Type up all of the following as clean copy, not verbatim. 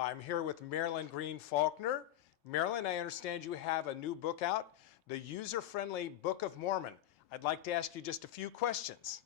I'm here with Marilyn Faulkner. Marilyn, I understand you have a new book out, The User-Friendly Book of Mormon. I'd like to ask you just a few questions.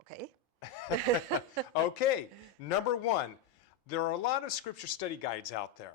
Okay. Okay, number one, there are a lot of scripture study guides out there.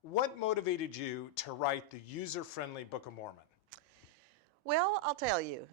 What motivated you to write the User-Friendly Book of Mormon? Well, I'll tell you.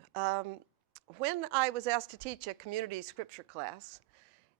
When I was asked to teach a community scripture class,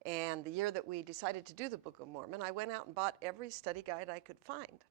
and the year that we decided to do the Book of Mormon, I went out and bought every study guide I could find.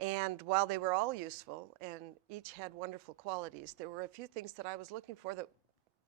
And while they were all useful and each had wonderful qualities, there were a few things that I was looking for that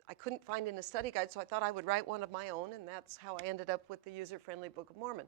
I couldn't find in a study guide, so I thought I would write one of my own, and that's how I ended up with the User-Friendly Book of Mormon.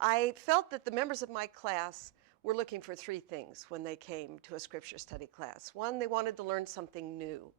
I felt that the members of my class were looking for three things when they came to a scripture study class. One, they wanted to learn something new.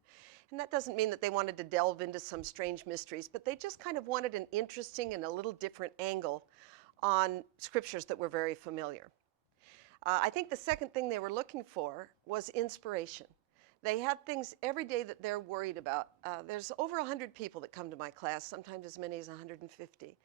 And that doesn't mean that they wanted to delve into some strange mysteries, but they just kind of wanted an interesting and a little different angle on scriptures that were very familiar. I think the second thing they were looking for was inspiration. They had things every day that they're worried about. There's over 100 people that come to my class, sometimes as many as 150.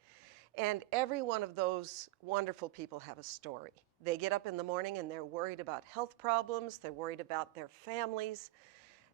And every one of those wonderful people have a story. They get up in the morning and they're worried about health problems, they're worried about their families,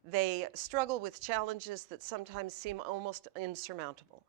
they struggle with challenges that sometimes seem almost insurmountable.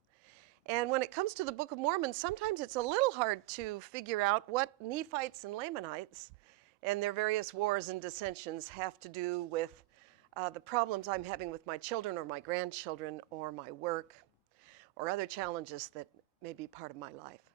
And when it comes to the Book of Mormon, sometimes it's a little hard to figure out what Nephites and Lamanites and their various wars and dissensions have to do with the problems I'm having with my children or my grandchildren or my work or other challenges that may be part of my life.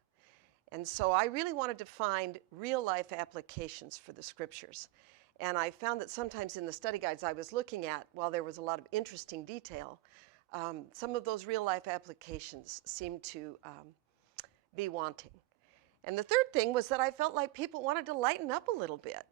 And so I really wanted to find real-life applications for the scriptures. And I found that sometimes in the study guides I was looking at, while there was a lot of interesting detail, some of those real-life applications seemed to be wanting. And the third thing was that I felt like people wanted to lighten up a little bit.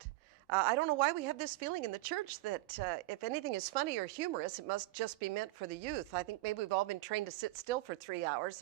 I don't know why we have this feeling in the church that if anything is funny or humorous, it must just be meant for the youth. I think maybe we've all been trained to sit still for 3 hours,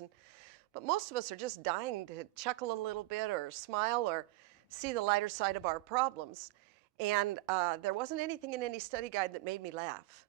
but most of us are just dying to chuckle a little bit or smile or see the lighter side of our problems. And there wasn't anything in any study guide that made me laugh.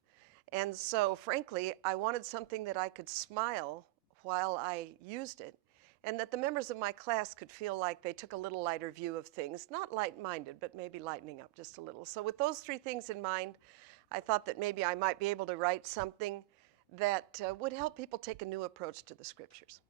And so, frankly, I wanted something that I could smile while I used it, and that the members of my class could feel like they took a little lighter view of things, not light-minded, but maybe lightening up just a little. So with those three things in mind, I thought that maybe I might be able to write something that would help people take a new approach to the scriptures.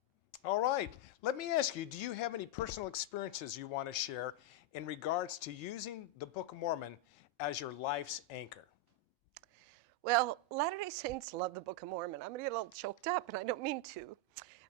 All right. Let me ask you, do you have any personal experiences you want to share in regards to using the Book of Mormon as your life's anchor? Well, Latter-day Saints love the Book of Mormon. I'm going to get a little choked up, and I don't mean to.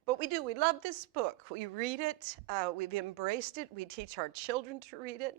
But we do. We love this book. We read it. We've embraced it. We teach our children to read it.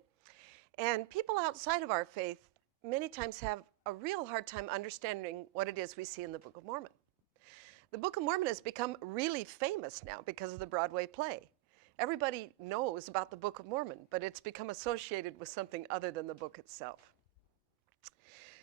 And people outside of our faith many times have a real hard time understanding what it is we see in the Book of Mormon. The Book of Mormon has become really famous now because of the Broadway play. Everybody knows about the Book of Mormon, but it's become associated with something other than the book itself.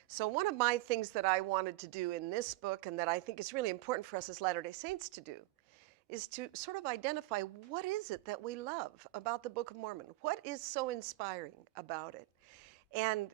So one of my things that I wanted to do in this book, and that I think is really important for us as Latter-day Saints to do, is to sort of identify what is it that we love about the Book of Mormon? What is so inspiring about it? And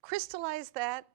crystallize that,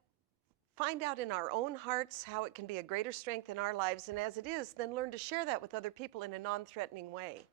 find out in our own hearts how it can be a greater strength in our lives, and as it is, then learn to share that with other people in a non-threatening way.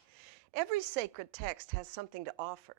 Every sacred text has something to offer,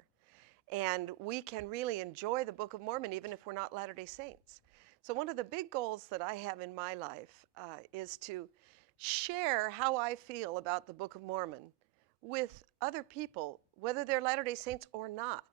and we can really enjoy the Book of Mormon even if we're not Latter-day Saints. So one of the big goals that I have in my life is to share how I feel about the Book of Mormon with other people, whether they're Latter-day Saints or not,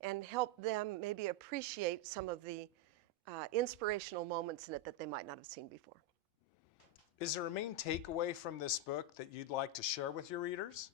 and help them maybe appreciate some of the inspirational moments in it that they might not have seen before. Is there a main takeaway from this book that you'd like to share with your readers?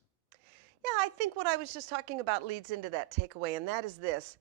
Yeah, I think what I was just talking about leads into that takeaway, and that is this.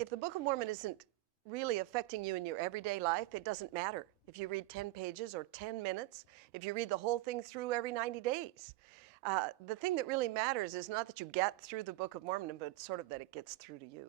If the Book of Mormon isn't really affecting you in your everyday life, it doesn't matter if you read 10 pages or 10 minutes, if you read the whole thing through every 90 days. The thing that really matters is not that you get through the Book of Mormon, but sort of that it gets through to you.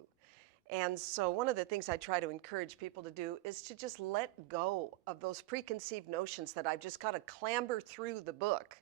And so one of the things I try to encourage people to do is to just let go of those preconceived notions that I've just got to clamber through the book,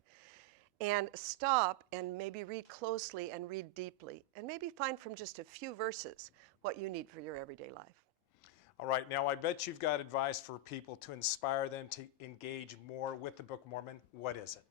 and stop and maybe read closely and read deeply, and maybe find from just a few verses what you need for your everyday life. All right, now I bet you've got advice for people to inspire them to engage more with the Book of Mormon. What is it?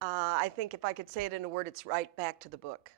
I think if I could say it in a word, it's right back to the book.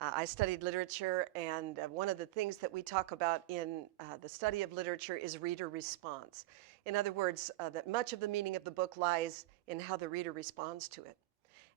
I studied literature, and one of the things that we talk about in the study of literature is reader response. In other words, that much of the meaning of the book lies in how the reader responds to it.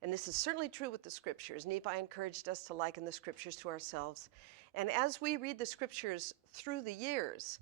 And this is certainly true with the scriptures. Nephi encouraged us to liken the scriptures to ourselves. And as we read the scriptures through the years,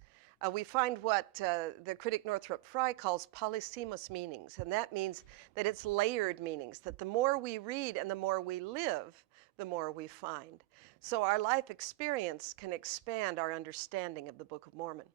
we find what the critic Northrop Frye calls polysemous meanings. And that means that it's layered meanings, that the more we read and the more we live, the more we find. So our life experience can expand our understanding of the Book of Mormon.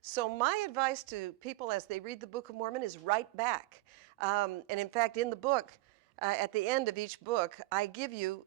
So my advice to people as they read the Book of Mormon is write back. And in fact, in the book, at the end of each book, I give you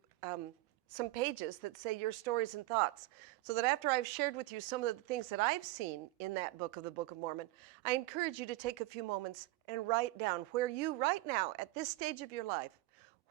some pages that say your stories and thoughts, so that after I've shared with you some of the things that I've seen in that book of the Book of Mormon, I encourage you to take a few moments and write down where you, right now, at this stage of your life,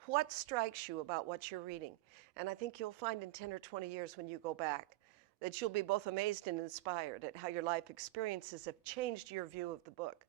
what strikes you about what you're reading. And I think you'll find in 10 or 20 years when you go back that you'll be both amazed and inspired at how your life experiences have changed your view of the book.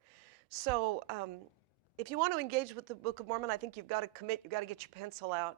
So if you want to engage with the Book of Mormon, I think you've got to commit, you've got to get your pencil out,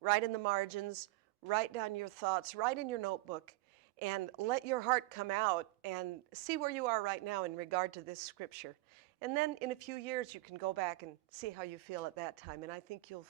write in the margins, write down your thoughts, write in your notebook, and let your heart come out and see where you are right now in regard to this scripture. And then in a few years, you can go back and see how you feel at that time. And I think you'll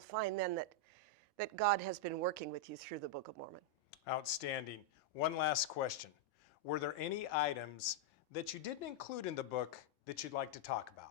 find then that God has been working with you through the Book of Mormon. Outstanding. One last question. Were there any items that you didn't include in the book that you'd like to talk about?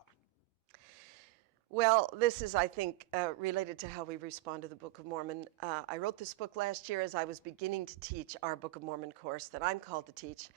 Well, this is, I think, related to how we respond to the Book of Mormon. I wrote this book last year as I was beginning to teach our Book of Mormon course that I'm called to teach.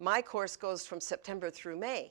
My course goes from September through May,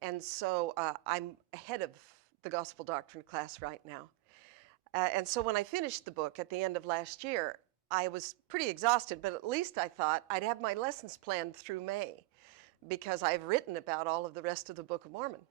and so I'm ahead of the Gospel Doctrine class right now. And so when I finished the book at the end of last year, I was pretty exhausted, but at least I thought I'd have my lessons planned through May, because I've written about all of the rest of the Book of Mormon.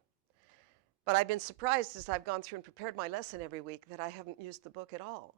But I've been surprised as I've gone through and prepared my lesson every week that I haven't used the book at all.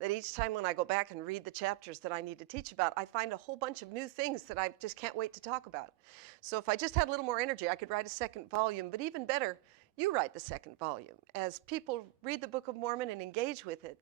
That each time when I go back and read the chapters that I need to teach about, I find a whole bunch of new things that I just can't wait to talk about. So if I just had a little more energy, I could write a second volume, but even better, you write the second volume. As people read the Book of Mormon and engage with it,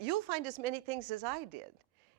you'll find as many things as I did.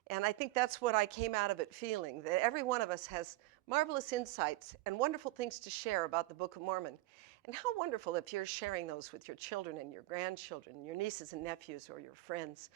And I think that's what I came out of it feeling, that every one of us has marvelous insights and wonderful things to share about the Book of Mormon. And how wonderful if you're sharing those with your children and your grandchildren, your nieces and nephews or your friends.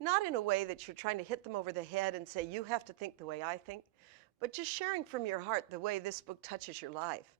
Not in a way that you're trying to hit them over the head and say, you have to think the way I think, but just sharing from your heart the way this book touches your life.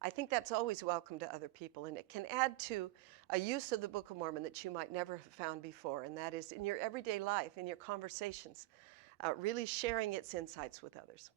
I think that's always welcome to other people, and it can add to a use of the Book of Mormon that you might never have found before, and that is in your everyday life, in your conversations, really sharing its insights with others.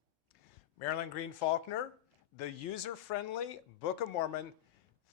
Marilyn Green Faulkner, the user-friendly Book of Mormon.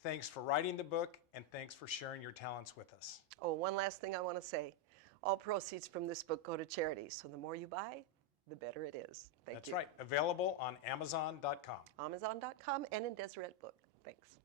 Thanks for writing the book, and thanks for sharing your talents with us. Oh, one last thing I want to say. All proceeds from this book go to charity, so the more you buy, the better it is. Thank you. That's right. Available on Amazon.com. Amazon.com and in Deseret Book. Thanks.